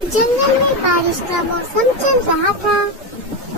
जंगल में बारिश का मौसम चल रहा था।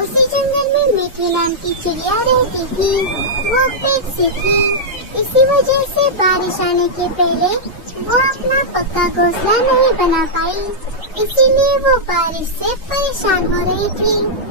उसी जंगल में मीठी नाम की चिड़िया रहती थी। वो पेड़ से थी, इसी वजह से बारिश आने के पहले वो अपना पक्का घोंसला नहीं बना पाई। इसीलिए वो बारिश से परेशान हो रही थी।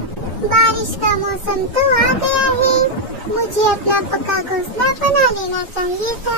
बारिश का मौसम तो आ गया है, मुझे अपना पक्का घोंसला बना लेना चाहिए था।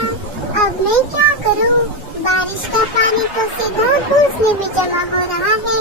अब मैं क्या करूं? बारिश का पानी तो सीधा घोंसले में जमा हो रहा है।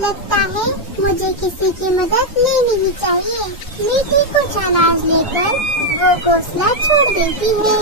लगता है मुझे किसी की मदद लेनी ही चाहिए। मीठी कुछ अनाज लेकर वो घोंसला छोड़ देती है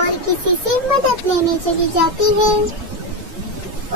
और किसी से मदद लेने चली जाती है।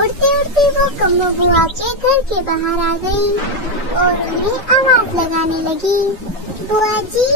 उड़ते उड़ते वो कम्मो बुआ के घर के बाहर आ गई और उन्हें आवाज लगाने लगी। बुआ जी,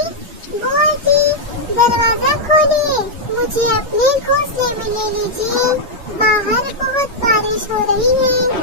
दरवाजा खोलिए, मुझे अपने घोंसले में ले लीजिए। बाहर बहुत बारिश हो रही है।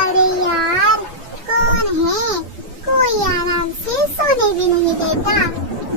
अरे यार, कौन है? कोई आराम से सोने भी नहीं देता।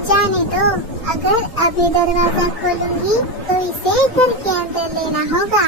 जाने दो, अगर अभी दरवाजा खोलूंगी तो इसे घर के अंदर लेना होगा।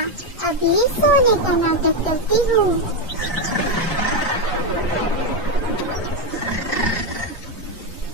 अभी सोने का नाटक करती हूँ।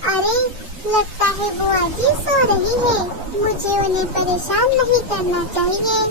अरे, लगता है बुआ जी सो रही है। मुझे उन्हें परेशान नहीं करना चाहिए।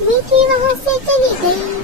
मीठी वहाँ से चली गई।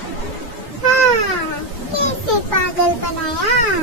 हाँ, कैसे पागल बनाया।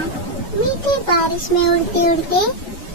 मीठी बारिश में उड़ते उड़ते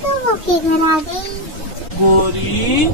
कौवों के घर आ गई। गौरी,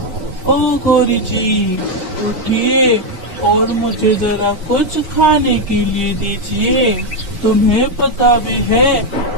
ओ गौरी जी, उठिए और मुझे जरा कुछ खाने के लिए दीजिए। तुम्हें पता भी है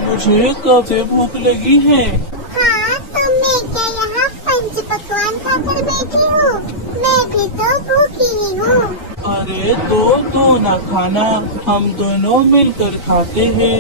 मुझे कब से भूख लगी है। हाँ, तो मैं क्या यहाँ पंच पकवान खाकर बैठी हूँ? मैं भी तो भूखी ही हूँ। अरे तो तू न खाना, हम दोनों मिलकर खाते हैं।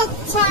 अच्छा,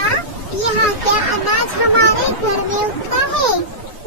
यहाँ क्या अनाज हमारे घर में उगता है?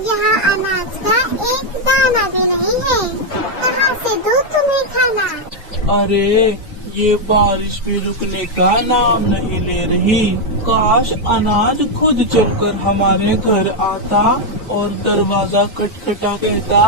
यहाँ अनाज का एक दाना भी नहीं है। कहाँ से दूँ तुम्हें खाना? अरे ये बारिश भी रुकने का नाम नहीं ले रही। काश अनाज खुद चलकर हमारे घर आता और दरवाजा खटखटा कहता,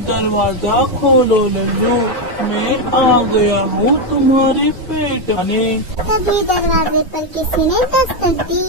दरवाजा खोलो लल्लू, मैं आ गया हूँ तुम्हारे पेट आने। तभी दरवाजे पर किसी ने दस्तक दी।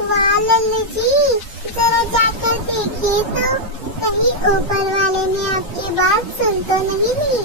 वाह लल्लू जी, जरा जाकर देखिए तो कहीं ऊपर वाले ने आपकी बात सुन तो नहीं ली।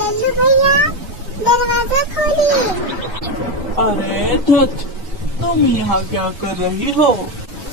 लल्लू भैया, दरवाजा खोलिए। अरे धत, तुम यहाँ क्या कर रही हो?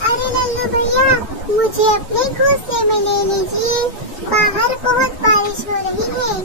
अरे लल्लू भैया, मुझे अपने घोंसले में ले लीजिए। बाहर बहुत बारिश हो रही है।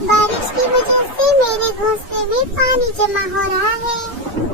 बारिश की वजह से मेरे घोंसले में पानी जमा हो रहा है।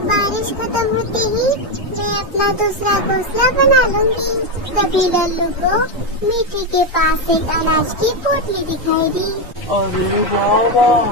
बारिश खत्म होते ही मैं अपना दूसरा घोंसला बना लूंगी। तभी लल्लू को मीठी के पास एक अनाज की पोटली दिखाई दी। अरे वाह वाह,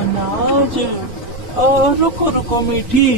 अनाज। रुको रुको मीठी,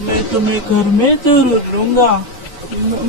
मैं तुम्हें घर में जरूर लूंगा।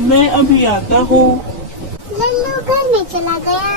मैं अभी आता हूँ। लल्लू घर में चला गया।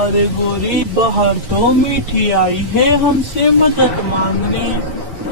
अरे गोरी, बाहर तो मीठी आई है हमसे मदद मांगने।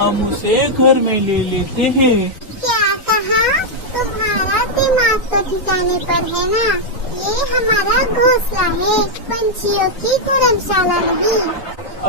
हम उसे घर में ले लेते हैं। क्या कहा? तुम्हारा दिमाग तो ठिकाने पर है ना? ये हमारा घोंसला है, पंछियों की धर्मशाला नहीं।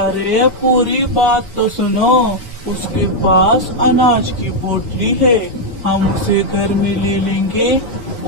अरे पूरी बात तो सुनो। उसके पास अनाज की पोटली है, हम उसे घर में ले लेंगे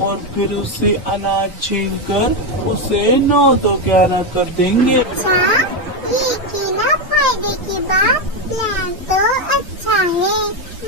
और फिर उससे अनाज छीन कर उसे 9 तो 11 कर देंगे। अच्छा, ये की ना फायदे की बात। प्लान तो अच्छा है।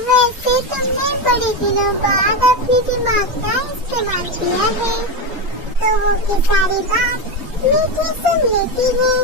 वैसे तुमने बड़े दिनों बाद अपनी दिमाग का इस्तेमाल किया है, तो वो की सारी बात मीठी सुन लेती है।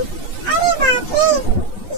अरे बाप रे,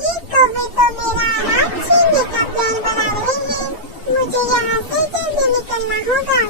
ये कौवे तो मेरा अनाज छीनने का प्लान बना रही है। मुझे यहाँ से जल्दी निकलना होगा।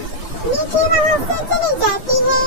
मीठी वहाँ से चली जाती है।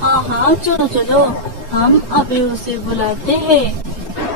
हाँ हाँ, चलो चलो, हम अभी उसे बुलाते हैं।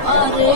अरे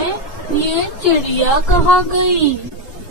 ये चिड़िया कहाँ गई?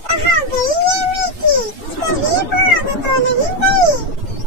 कहाँ गई ये मीठी? कहीं भाग तो नहीं गई?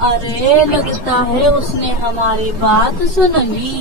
अरे लगता है उसने हमारी बात सुन ली।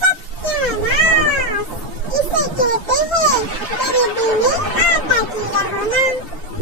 सत्यानाश! इसे कहते हैं गरीबी में आटा कीड़ा होना।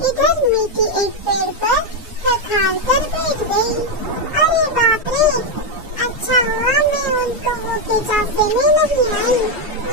इधर मीठी एक पेड़ पर खखाल कर बैठ गई। अरे बाप रे! अच्छा हुआ मैं उन कौवों के जाते में नहीं आई,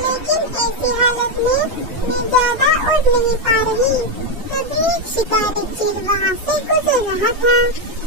लेकिन ऐसी हालत में मैं ज्यादा उड़ नहीं पा रही। तभी एक शिकारी चील वहाँ से गुजर रहा था।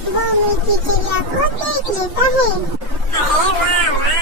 वो मीठी चिड़िया को देख लेता है। अरे वाह वाह,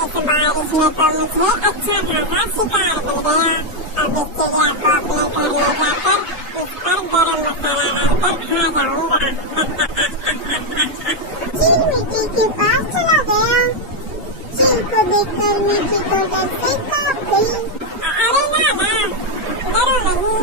इस बारिश में तो मुझे अच्छा खासा शिकार मिल गया। अब इस चिड़िया को अपने घर ले जाकर इस पर गरम मसाला डालकर खा जाऊंगा। चील मीठी के पास चला गया। चील को देखकर मीठी तो डर से कांप गई। अरे ना ना, डरो नहीं,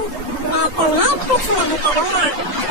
मैं तुम्हें कुछ नहीं करूँगा।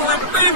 लगता है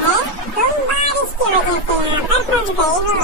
तुम बारिश की वजह से यहाँ पर फंस गई हो।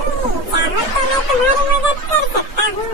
चाहो तो मैं तुम्हारी मदद कर सकता हूँ।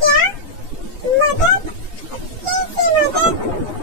क्या मदद? कैसी मदद?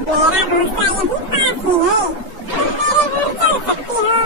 मेरा घोंसला यहीं पास ही है, तुम मेरे घर चल सकती हो।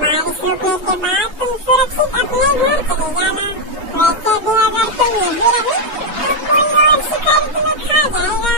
बारिश रुकने के बाद तुम सुरक्षित अपने घर चले जाना। वैसे भी अगर तुम यहीं रही तो कोई और शिकारी तुम्हें खा जाएगा।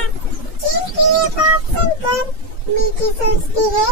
चील की ये बात सुनकर मीठी सोचती है,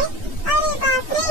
अरे बाप रे,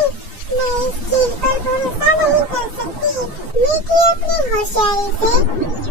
मैं इस चील पर भरोसा नहीं कर सकती। मीठी अपनी होशियारी से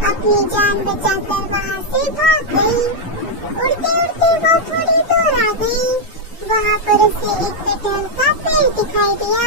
अपनी जान बचाकर वहाँ से भाग गई। उड़ते उड़ते वो थोड़ी दूर आ गई। वहाँ पर उसे एक कटहल का पेड़ दिखाई दिया।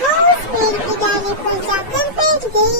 वो उस पेड़ की डाली पर जाकर बैठ गई।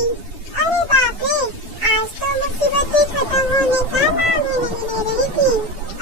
अरे बाप रे, आज तो मुसीबतें खत्म होने का नाम ही नहीं ले रही थी।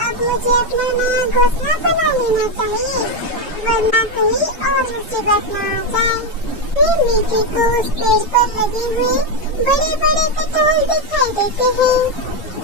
अब मुझे अपना नया घोंसला बना लेना चाहिए, वरना कहीं और मुसीबत न आ जाए। फिर मीठी को उस पेड़ पर लगे हुए बड़े बड़े कटहल दिखाई देते हैं।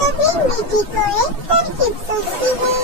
तभी मीठी को एक तरकीब सोचती है।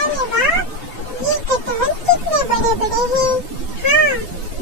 अरे वाह, ये कटहल कितने बड़े बड़े हैं। हाँ,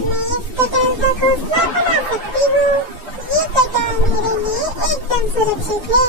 मैं इस कटहल का घोंसला बना सकती हूँ। ये कटहल मेरे लिए एकदम सुरक्षित है।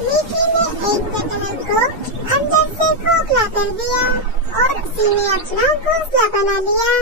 मीठी ने एक कटहल को अंदर से खोखला कर दिया और उसी में अपना घोंसला बना लिया।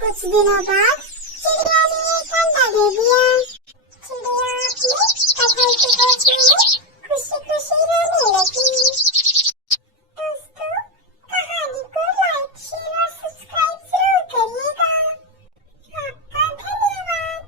कुछ दिनों बाद चिड़िया ने एक अंडा दे दिया। चिड़िया अपने कटहल के घोंसले में खुशी खुशी रहने लगी। दोस्तों, कहानी को लाइक, शेयर और सब्सक्राइब जरूर करिएगा। आपका धन्यवाद।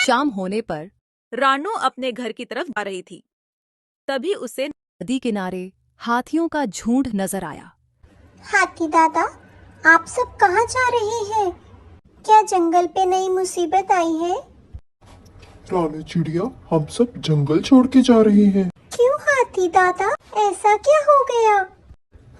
शाम होने पर रानू अपने घर की तरफ जा रही थी। तभी उसे नदी किनारे हाथियों का झुंड नजर आया। हाथी दादा, आप सब कहाँ जा रहे हैं? क्या जंगल पे नई मुसीबत आई है? रानू चिड़िया, हम सब जंगल छोड़ के जा रहे हैं। क्यों हाथी दादा, ऐसा क्या हो गया?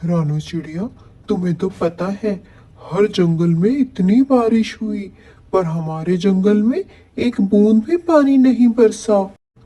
रानू चिड़िया, तुम्हें तो पता है हर जंगल में इतनी बारिश हुई, पर हमारे जंगल में एक बूंद भी पानी नहीं बरसा।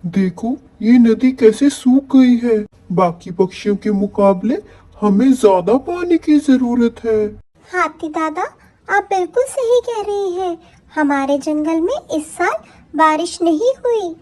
देखो ये नदी कैसे सूख गई है। बाकी पक्षियों के मुकाबले हमें ज्यादा पानी की जरूरत है। हाथी दादा, आप बिल्कुल सही कह रहे हैं। हमारे जंगल में इस साल बारिश नहीं हुई।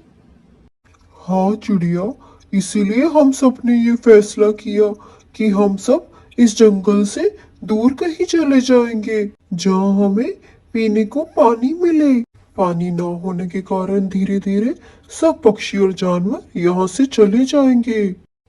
हाँ चिड़िया, इसीलिए हम सब ने ये फैसला किया कि हम सब इस जंगल से दूर कहीं चले जाएंगे, जहाँ हमें पीने को पानी मिले। पानी ना होने के कारण धीरे धीरे सब पक्षी और जानवर यहाँ से चले जाएंगे।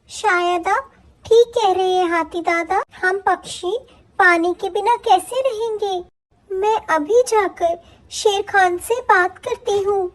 शायद आप ठीक कह रहे हैं हाथी दादा। हम पक्षी पानी के बिना कैसे रहेंगे? मैं अभी जाकर शेर खान से बात करती हूँ।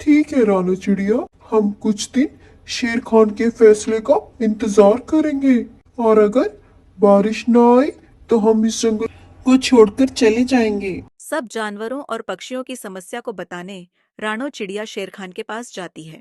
ठीक है रानू चिड़िया, हम कुछ दिन शेर खान के फैसले का इंतजार करेंगे, और अगर बारिश ना आए तो हम इस जंगल को छोड़कर चले जाएंगे। सब जानवरों और पक्षियों की समस्या को बताने रानू चिड़िया शेर खान के पास जाती है।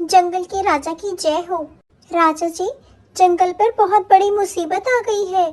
जंगल के राजा की जय हो। राजा जी, जंगल पर बहुत बड़ी मुसीबत आ गई है।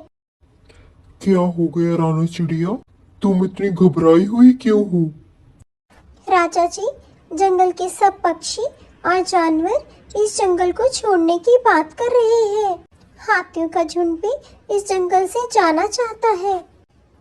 क्या हो गया रानू चिड़िया, तुम इतनी घबराई हुई क्यों हो? राजा जी, जंगल के सब पक्षी और जानवर इस जंगल को छोड़ने की बात कर रहे हैं। हाथियों का झुंड भी इस जंगल से जाना चाहता है,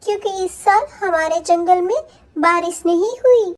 क्योंकि इस साल हमारे जंगल में बारिश नहीं हुई।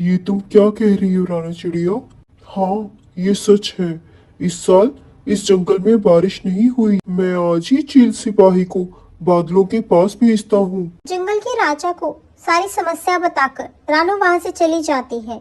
ये तुम क्या कह रही हो रानू चिड़िया? हाँ, ये सच है। इस साल इस जंगल में बारिश नहीं हुई। मैं आज ही चील सिपाही को बादलों के पास भेजता हूँ। जंगल के राजा को सारी समस्या बताकर रानू वहाँ से चली जाती है।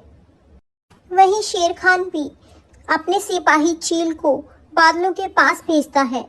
वहीं शेर खान भी अपने सिपाही चील को बादलों के पास भेजता है।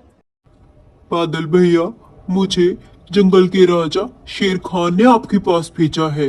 बादल भैया, मुझे जंगल के राजा शेर खान ने आपके पास भेजा है।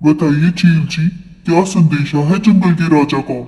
बताइए चील जी, क्या संदेशा है जंगल के राजा का?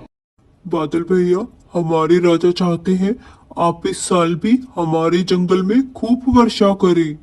बादल भैया, हमारे राजा चाहते हैं आप इस साल भी हमारे जंगल में खूब वर्षा करें।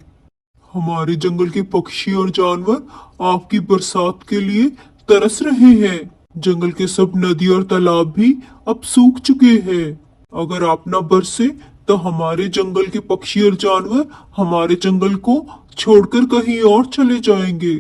हमारे जंगल के पक्षी और जानवर आपकी बरसात के लिए तरस रहे हैं। जंगल के सब नदी और तालाब भी अब सूख चुके हैं। अगर आप न बरसे तो हमारे जंगल के पक्षी और जानवर हमारे जंगल को छोड़कर कहीं और चले जाएंगे।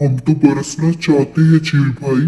हम तो बरसना चाहते हैं चील भाई,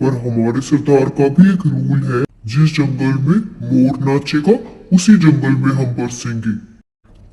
पर हमारे सरदार का भी एक रूल है, जिस जंगल में मोर नाचेगा उसी जंगल में हम बरसेंगे।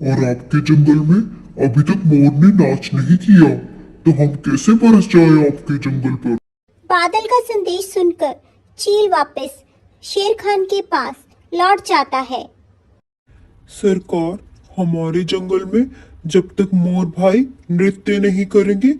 और आपके जंगल में अभी तक मोर ने नाच नहीं किया, तो हम कैसे बरस जाए आपके जंगल पर। बादल का संदेश सुनकर चील वापस शेर खान के पास लौट जाता है। सरकार, हमारे जंगल में जब तक मोर भाई नृत्य नहीं करेंगे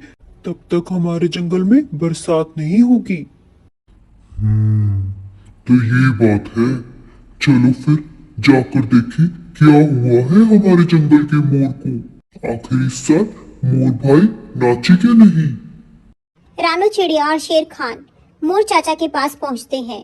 तब तक हमारे जंगल में बरसात नहीं होगी। तो ये बात है। चलो फिर जाकर देखें क्या हुआ है हमारे जंगल के मोर को। आखिर इस साल मोर भाई नाचे क्या नहीं। रानू चिड़िया और शेर खान मोर चाचा के पास पहुंचते हैं।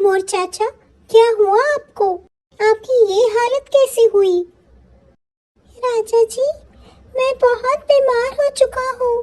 मोर चाचा, क्या हुआ आपको? आपकी ये हालत कैसे हुई? राजा जी, मैं बहुत बीमार हो चुका हूँ।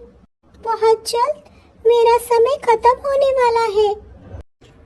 बहुत जल्द मेरा समय खत्म होने वाला है।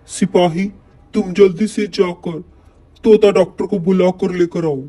सिपाही, तुम जल्दी से जाकर तोता डॉक्टर को बुला कर लेकर आओ।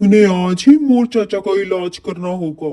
उन्हें आज ही मोर चाचा का इलाज करना होगा।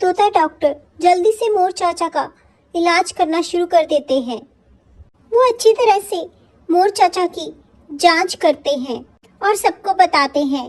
तोता डॉक्टर जल्दी से मोर चाचा का इलाज करना शुरू कर देते हैं। वो अच्छी तरह से मोर चाचा की जांच करते हैं और सबको बताते हैं।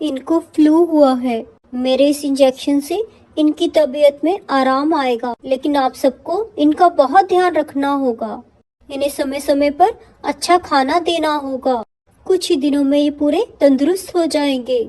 इनको फ्लू हुआ है। मेरे इस इंजेक्शन से इनकी तबीयत में आराम आएगा, लेकिन आप सबको इनका बहुत ध्यान रखना होगा। इन्हें समय समय पर अच्छा खाना देना होगा। कुछ ही दिनों में ये पूरे तंदुरुस्त हो जाएंगे।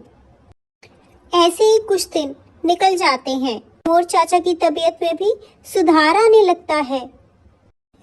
ऐसे ही कुछ दिन निकल जाते हैं। मोर चाचा की तबीयत में भी सुधार आने लगता है।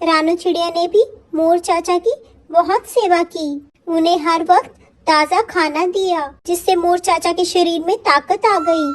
रानू चिड़िया ने भी मोर चाचा की बहुत सेवा की। उन्हें हर वक्त ताज़ा खाना दिया, जिससे मोर चाचा के शरीर में ताकत आ गई।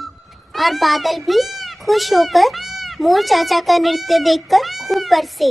और बादल भी खुश होकर मोर चाचा का नृत्य देखकर खूब बरसे।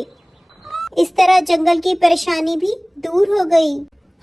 इस तरह जंगल की परेशानी भी दूर हो गई।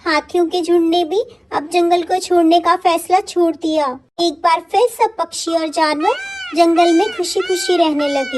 हाथियों के झुंड ने भी अब जंगल को छोड़ने का फैसला छोड़ दिया। एक बार फिर सब पक्षी और जानवर जंगल में खुशी खुशी रहने लगे।